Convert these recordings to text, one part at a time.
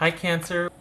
Hi, Cancer.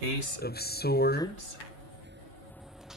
Ace of Swords.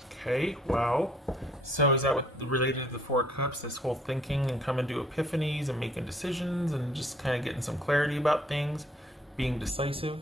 Okay, wow. So is that what related to the Four of Cups? This whole thinking and coming to epiphanies and making decisions and just kind of getting some clarity about things, being decisive.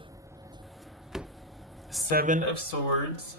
Seven of Swords.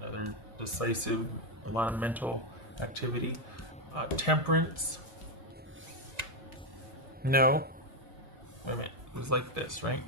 Another decisive, a lot of mental activity. Temperance. No. Wait a minute. It was like this, right?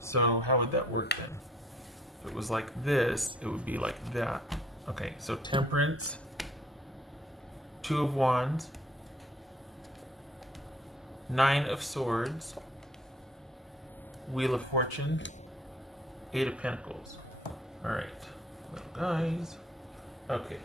So how would that work then? If it was like this, it would be like that. Okay, so Temperance, Two of Wands, Nine of Swords, Wheel of Fortune, Eight of Pentacles. All right, little guys. Okay,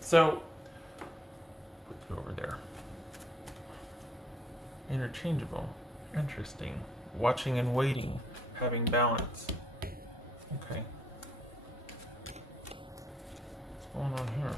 so put it over there. Interchangeable. Interesting. Watching and waiting. Having balance. Okay. What's going on here?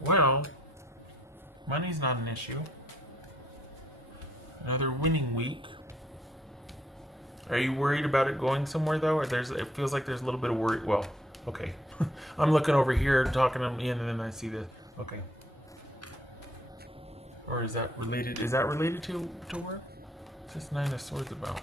Well, money's not an issue. Another winning week. Are you worried about it going somewhere though? Or it feels like there's a little bit of worry. Well, okay. I'm looking over here talking to me and then I see this. Okay. Or is that related? Is that related to work? What's this Nine of Swords about?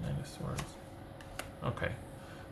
Nine of Swords. Okay.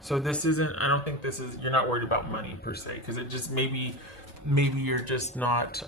So this isn't, I don't think this is, you're not worried about money per se, because it just maybe you're just not,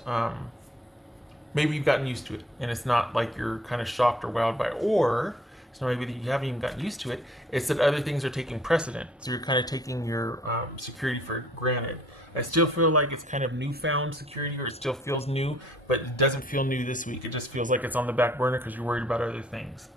maybe you've gotten used to it and it's not like you're kind of shocked or wowed by it. Or so maybe that you haven't even gotten used to it. It's that other things are taking precedent. So you're kind of taking your security for granted. I still feel like it's kind of newfound security, or it still feels new, but it doesn't feel new this week. It just feels like it's on the back burner because you're worried about other things.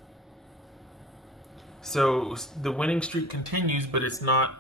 So the winning streak continues, but it's not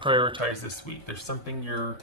prioritized this week. There's something you're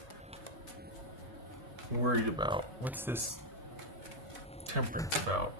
worried about. What's this Temperance about?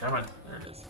Come on, there it is.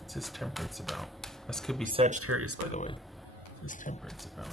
What's this Temperance about? This could be Sagittarius, by the way. What's this Temperance about?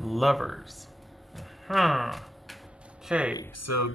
Lovers. Okay, so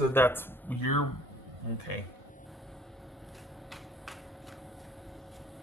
that's your okay.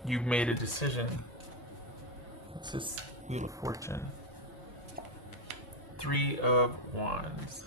You've made a decision. What's this Wheel of Fortune? Three of Wands.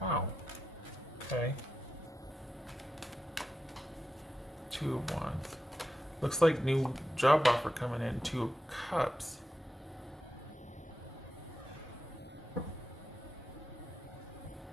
Wow. Okay. Two of Wands. Looks like new job offer coming in. Two of Cups.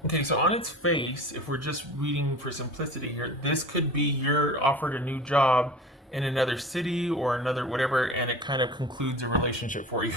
Okay, so on its face, if we're just reading for simplicity here, this could be you're offered a new job in another city or another whatever, and it kind of concludes a relationship for you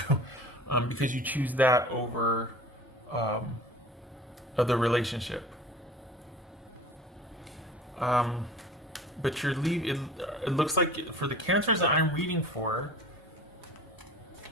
because you choose that over the relationship. But you're leaving. It looks like for the Cancers that I'm reading for,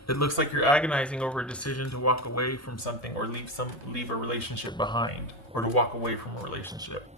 it looks like you're agonizing over a decision to walk away from something or leave a relationship behind, or to walk away from a relationship.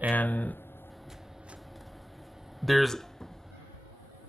And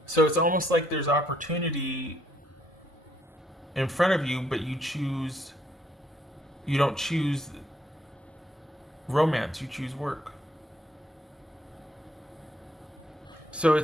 so it's almost like there's opportunity in front of you, but you don't choose romance, you choose work. So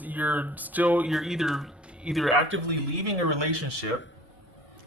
you're either actively leaving a relationship,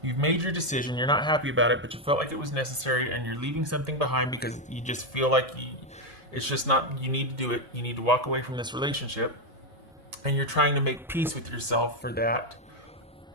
you've made your decision, you're not happy about it, but you felt like it was necessary, and you're leaving something behind because you just feel like it's just not, you need to do it, you need to walk away from this relationship, and you're trying to make peace with yourself for that.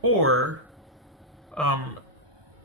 Or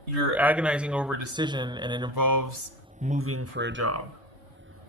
you're agonizing over a decision and it involves moving for a job.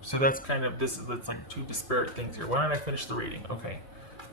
So that's kind of, that's like two disparate things here. Why don't I finish the reading? Okay.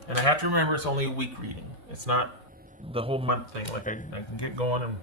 And I have to remember it's only a week reading. It's not the whole month thing. Like I can get going and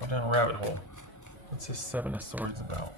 go down a rabbit hole. What's this Seven of Swords about?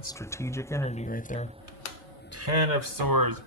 Strategic energy right there. Ten of Swords.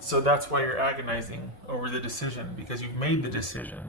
So that's why you're agonizing over the decision, because you've made the decision.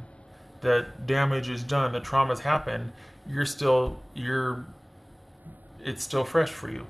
The damage is done. The trauma's happened. It's still fresh for you.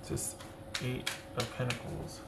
It's this Eight of Pentacles.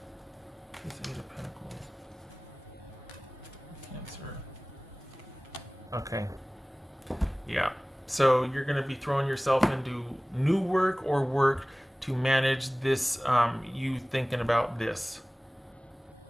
This Eight of Pentacles. Okay. Yeah. So you're going to be throwing yourself into new work or work to manage this, you thinking about this.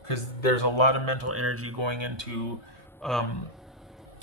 Because there's a lot of mental energy going into um,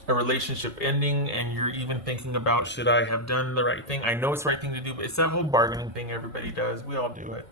a relationship ending, and you're even thinking about, should I have done the right thing? I know it's the right thing to do, but it's that whole bargaining thing everybody does. We all do it.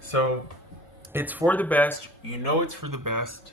So it's for the best. You know it's for the best.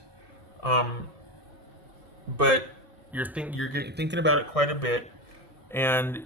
Um, but you're thinking about it quite a bit, and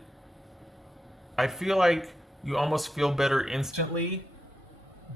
I feel like you almost feel better instantly,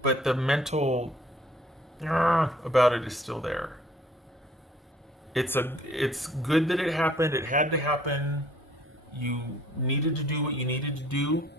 but the mental about it is still there. It's good that it happened. It had to happen. You needed to do what you needed to do,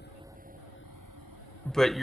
but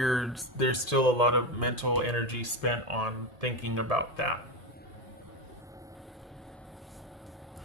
there's still a lot of mental energy spent on thinking about that.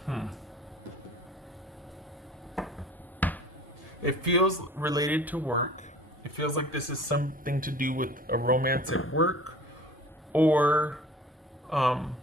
Hmm. It feels related to work. It feels like this is something to do with a romance at work, or um,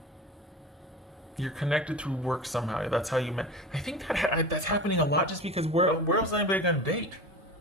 you're connected through work somehow. That's how you met. I think that's happening a lot, just because where else is anybody going to date?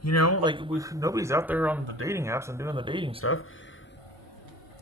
You know, like nobody's out there on the dating apps and doing the dating stuff.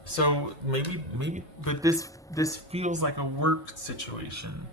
So maybe, but this feels like a work situation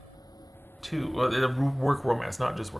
too. Well, a work romance, not just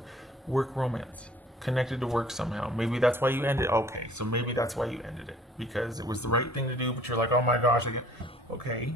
work romance connected to work somehow. Maybe that's why you ended. Okay, so maybe that's why you ended it, because it was the right thing to do. But you're like, oh my gosh, okay.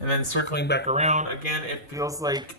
And then circling back around again, it feels like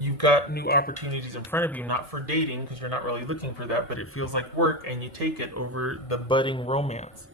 you've got new opportunities in front of you, not for dating because you're not really looking for that, but it feels like work, and you take it over the budding romance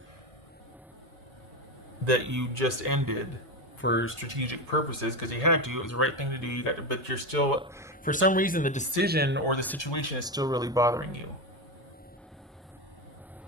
that you just ended for strategic purposes because you had to. It was the right thing to do. You got to, but you're still, for some reason, the decision or the situation is still really bothering you.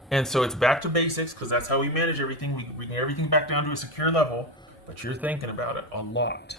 And so it's back to basics because that's how we manage everything. We bring everything back down to a secure level, but you're thinking about it a lot.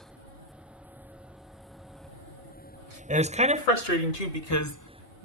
And it's kind of frustrating too because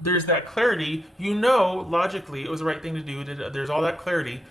there's that clarity. You know, logically, it was the right thing to do. There's all that clarity,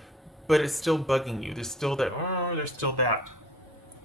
but it's still bugging you. There's still that, oh, there's still that.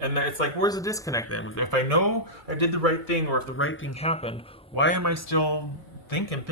And it's like, where's the disconnect then? If I know I did the right thing, or if the right thing happened, why am I still thinking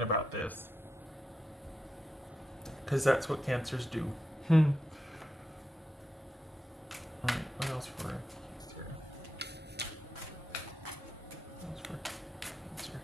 about this? Because that's what cancers do. Alright, what else for cancer? What else for cancer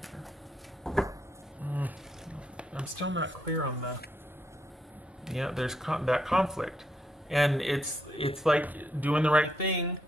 here? I'm still not clear on the... Yeah, there's that conflict. And it's like doing the right thing,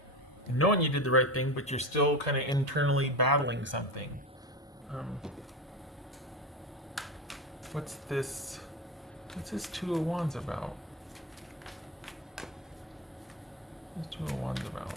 knowing you did the right thing, but you're still kind of internally battling something. What's this Two of Wands about? What's Two of Wands about?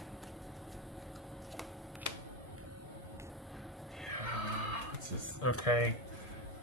Yeah, what's this? Okay.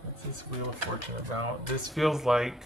What's this Wheel of Fortune about? This feels like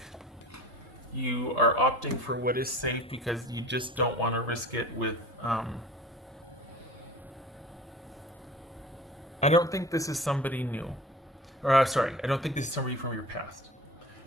you are opting for what is safe because you just don't want to risk it with I don't think this is somebody new. Or sorry, I don't think this is somebody from your past.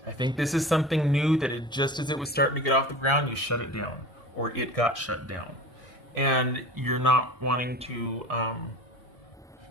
I think this is something new that just as it was starting to get off the ground, you shut it down, or it got shut down. And you're not wanting to,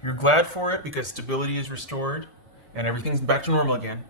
you're glad for it because stability is restored and everything's back to normal again.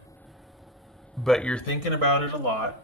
But you're thinking about it a lot.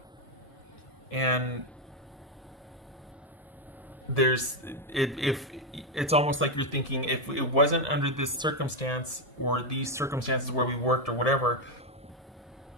And if it's almost like you're thinking, if it wasn't under this circumstance or these circumstances where we worked or whatever,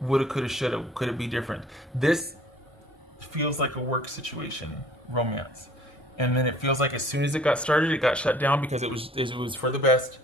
woulda, coulda, shoulda, could it be different? This feels like a work situation, romance, and then it feels like as soon as it got started, it got shut down because it was for the best.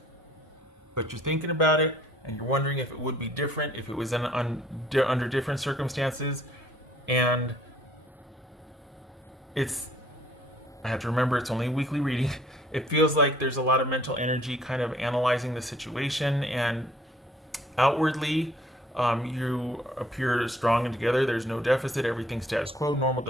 But you're thinking about it, and you're wondering if it would be different if it was under different circumstances, and I have to remember it's only a weekly reading. It feels like there's a lot of mental energy kind of analyzing the situation, and outwardly, you appear strong and together. There's no deficit. Everything's status quo, normal,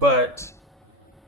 but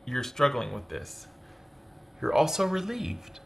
you're struggling with this. You're also relieved.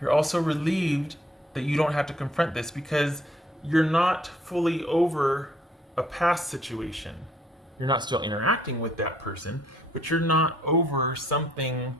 You're also relieved that you don't have to confront this because you're not fully over a past situation. You're not still interacting with that person, but you're not over something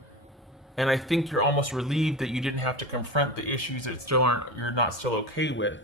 And I think you're almost relieved that you didn't have to confront the issues that you're not still okay with,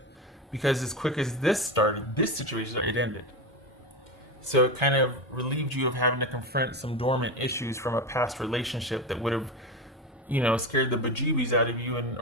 because as quick as this started, this situation, it ended. So it kind of relieved you of having to confront some dormant issues from a past relationship that would have, scared the bejeebies out of you and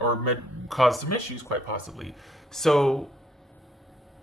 caused some issues, quite possibly. So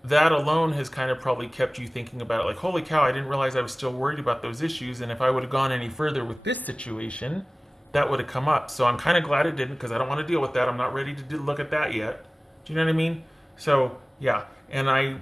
that alone has kind of probably kept you thinking about it, like, holy cow, I didn't realize I was still worried about those issues, and if I would have gone any further with this situation, that would have come up. So I'm kind of glad it didn't, because I don't want to deal with that. I'm not ready to look at that yet. Do you know what I mean? So yeah, and I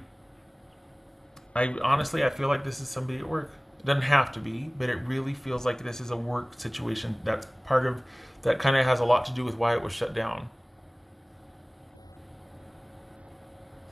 honestly, I feel like this is somebody at work. It doesn't have to be, but it really feels like this is a work situation. That's part of that, kind of has a lot to do with why it was shut down.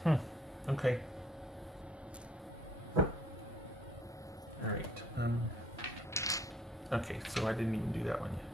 Hmm. Okay. All right. Okay, so I didn't even do that one yet.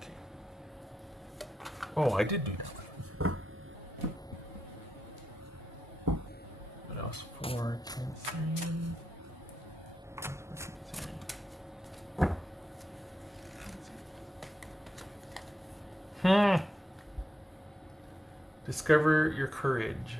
Okay. Oh, I did do that. What else? 4.3. Discover your courage.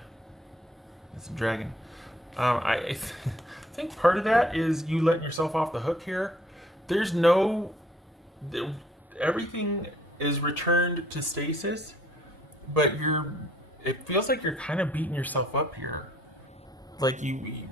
It's a dragon. I think part of that is you letting yourself off the hook here. There's no. Everything is returned to stasis, but it feels like you're kind of beating yourself up here. Like you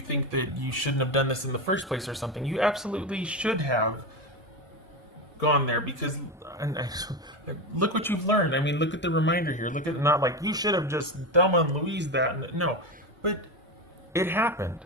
think that you shouldn't have done this in the first place or something. You absolutely should have gone there, because look what you've learned. I mean, look at the reminder here. Look at, not like you should have just Thelma and Louise that. No, but it happened.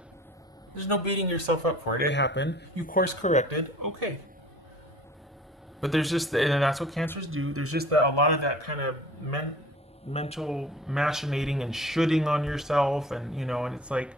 There's no beating yourself up for it. It happened. You course corrected. Okay. But there's just, and that's what cancers do. There's just a lot of that kind of mental machinating and shoulding on yourself, and and it's like,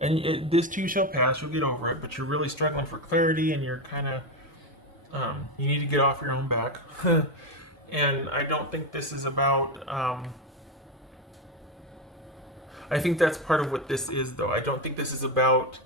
this too shall pass. You'll get over it. But you're really struggling for clarity, and you're kind of, you need to get off your own back. And I don't think this is about. I think that's part of what this is, though. I don't think this is about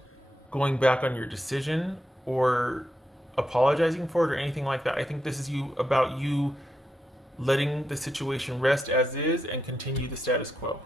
going back on your decision or apologizing for it or anything like that. I think this is about you letting the situation rest as is and continue the status quo.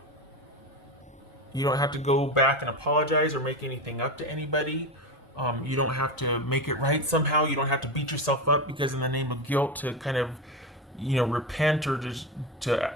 You don't have to go back and apologize or make anything up to anybody. You don't have to make it right somehow. You don't have to beat yourself up because in the name of guilt to kind of, repent or just to,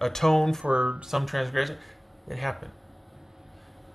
atone for some transgression. It happened.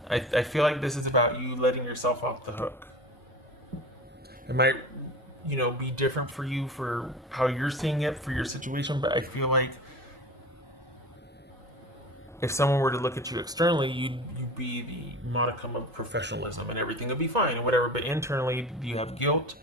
I feel like this is about you letting yourself off the hook. It might, be different for you for how you're seeing it for your situation, but I feel like if someone were to look at you externally, you'd be the modicum of professionalism and everything would be fine and whatever. But internally, you have guilt,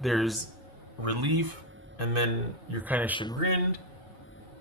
there's relief, and then you're kind of chagrined,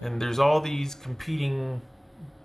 and there's all these competing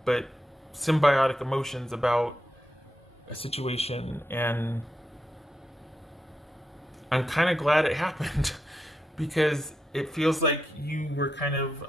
but symbiotic emotions about a situation. And I'm kind of glad it happened because it feels like you were kind of.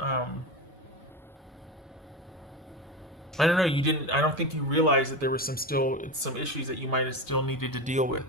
I don't know. I don't think you realized that there were some issues that you might have still needed to deal with,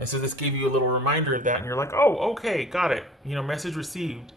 and so this gave you a little reminder of that, and you're like, oh, okay, got it. Message received,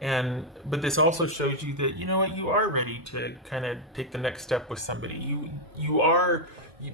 but this also shows you that you are ready to kind of take the next step with somebody.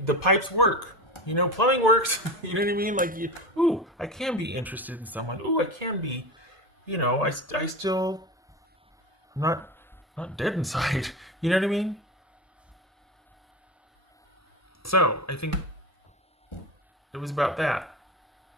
The pipes work. Plumbing works. You know what I mean? Like, I can be interested in someone. I can be. I still, I'm not dead inside. You know what I mean? So, I think it was about that.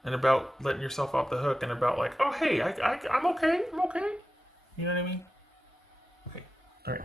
And about letting yourself off the hook and about like, oh, hey, I'm okay. I'm okay. You know what I mean? Okay. All right.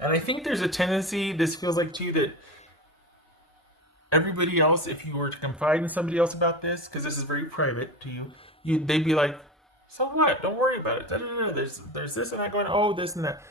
And I think there's a tendency, this feels like too, that everybody else, if you were to confide in somebody else about this, because this is very private to they'd be like, so what? Don't worry about it. Da, da, da, da. There's this and that going, oh, this and that.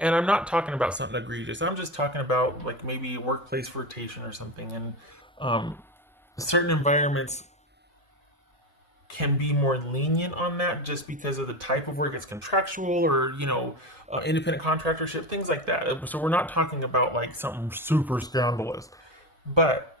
And I'm not talking about something egregious. I'm just talking about like maybe workplace flirtation or something. And certain environments can be more lenient on that just because of the type of work. It's contractual or, independent contractorship, things like that. So we're not talking about like something super scandalous. But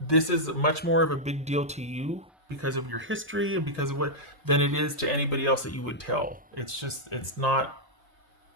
this is much more of a big deal to you because of your history and because of what than it is to anybody else that you would tell. It's not.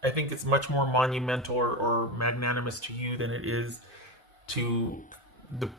I think it's much more monumental or magnanimous to you than it is to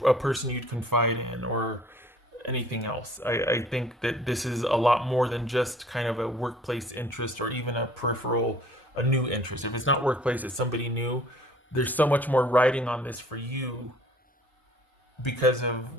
a person you'd confide in or anything else. I think that this is a lot more than just kind of a workplace interest or even a peripheral, a new interest. If it's not workplace, it's somebody new. There's so much more riding on this for you because of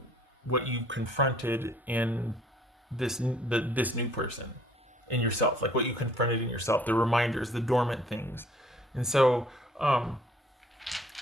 what you confronted in this new person in yourself, like what you confronted in yourself, the reminders, the dormant things. And so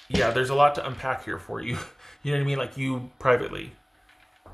yeah, there's a lot to unpack here for you. You know what I mean? Like you privately.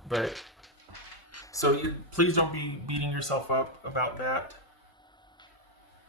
But so please don't be beating yourself up about that.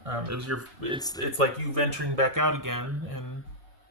It was it's like you venturing back out again, and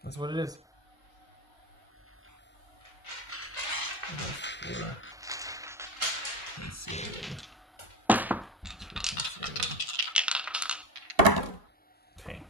that's what it is. Let's see. Okay.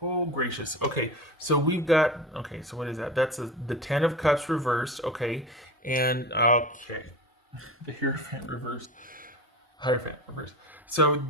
Oh gracious. Okay, so we've got. Okay, so what is that? That's the Ten of Cups reversed. Okay, and okay, the Hierophant reversed. Hierophant reversed. So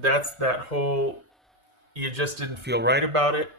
that's that whole. You just didn't feel right about it.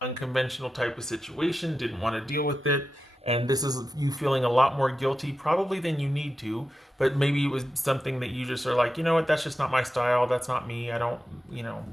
Unconventional type of situation. Didn't want to deal with it. And this is you feeling a lot more guilty, probably than you need to, but maybe it was something that you just are like, you know what, that's just not my style, that's not me, I don't, you know.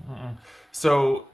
So,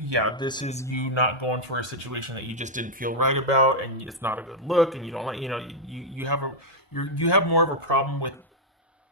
yeah, this is you not going for a situation that you just didn't feel right about, and it's not a good look, and you don't like, you know, you have more of a problem with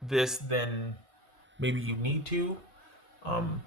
this than maybe you need to. Um,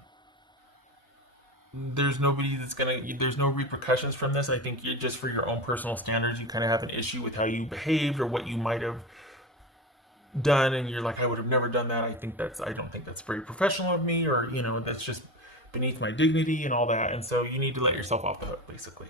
there's nobody that's gonna there's no repercussions from this. I think you just for your own personal standards you kind of have an issue with how you behaved or what you might have done, and you're like, I would have never done that. I don't think that's very professional of me, or you know, that's just beneath my dignity and all that. And so you need to let yourself off the hook basically.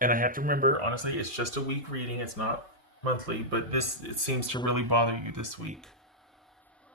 And I have to remember, honestly, it's just a week reading, it's not monthly, but this it seems to really bother you this week.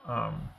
um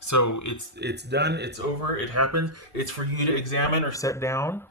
So it's done, it's over, it happened. It's for you to examine or set down,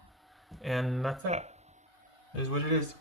and that's that. It is what it is.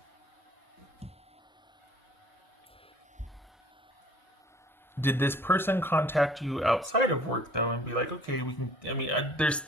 Did this person contact you outside of work though, and be like, okay, we can? I mean, there's,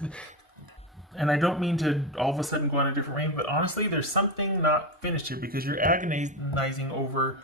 and I don't mean to all of a sudden go on a different way, but honestly, there's something not finished here because you're agonizing over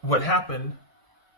what happened,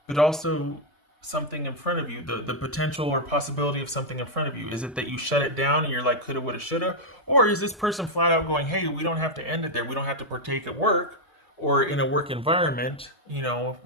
but also something in front of you, the potential or possibility of something in front of you. Is it that you shut it down and you're like, coulda, woulda, shoulda? Or is this person flat out going, hey, we don't have to end it there. We don't have to partake at work or in a work environment, you know,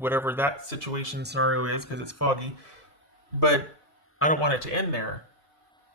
whatever that situation scenario is, because it's foggy. But I don't want it to end there.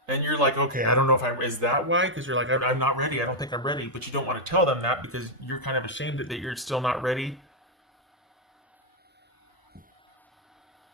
And you're like, okay, I don't know if is that why? Because you're like, I'm not ready. I don't think I'm ready. But you don't want to tell them that because you're kind of ashamed that you're still not ready.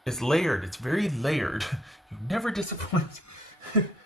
It's layered. It's very layered. You never disappoint.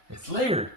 It's layered.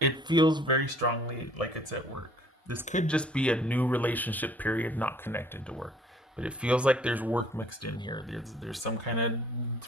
It feels very strongly like it's at work. This could just be a new relationship period, not connected to work. But it feels like there's work mixed in here. There's some kind of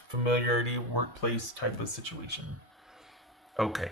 familiarity, workplace type of situation. Okay.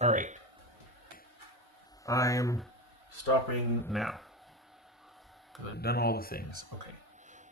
All right. I'm stopping now because I've done all the things. Okay.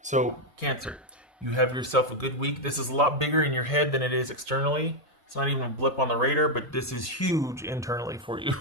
So, Cancer, you have yourself a good week. This is a lot bigger in your head than it is externally. It's not even a blip on the radar, but this is huge internally for you.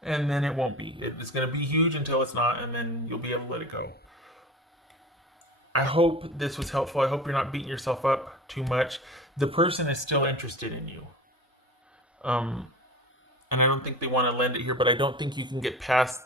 And then it won't be. It's going to be huge until it's not, and then you'll be able to let it go. I hope this was helpful. I hope you're not beating yourself up too much. The person is still interested in you. Um, and I don't think they want to lend it here, but I don't think you can get past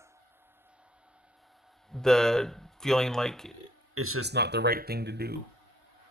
the feeling like it's just not the right thing to do.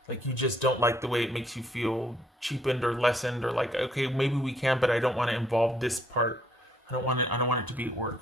Like you just don't like the way it makes you feel cheapened or lessened, or like, okay, maybe we can, but I don't want to involve this part. I don't want it to be at work.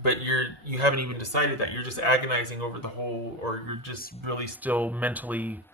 But you haven't even decided that. You're just agonizing over the whole, or you're just really still mentally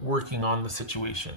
working on the situation.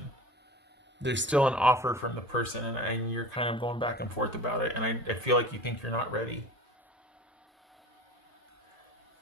There's still an offer from the person, and you're kind of going back and forth about it. And I feel like you think you're not ready.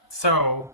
So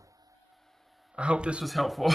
I hope this was helpful.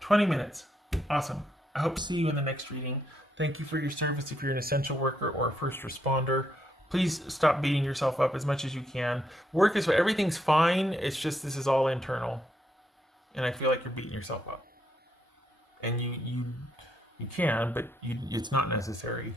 20 minutes. Awesome. I hope to see you in the next reading. Thank you for your service. If you're an essential worker or a first responder, please stop beating yourself up as much as you can. Work is everything's fine. It's just this is all internal, and I feel like you're beating yourself up. And you can, but it's not necessary.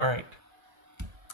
All right.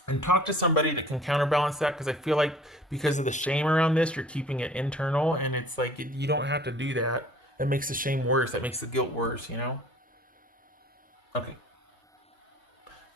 And talk to somebody that can counterbalance that, because I feel like because of the shame around this, you're keeping it internal, and it's like you don't have to do that. It makes the shame worse. That makes the guilt worse, you know? Okay.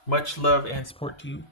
Much love and support to you.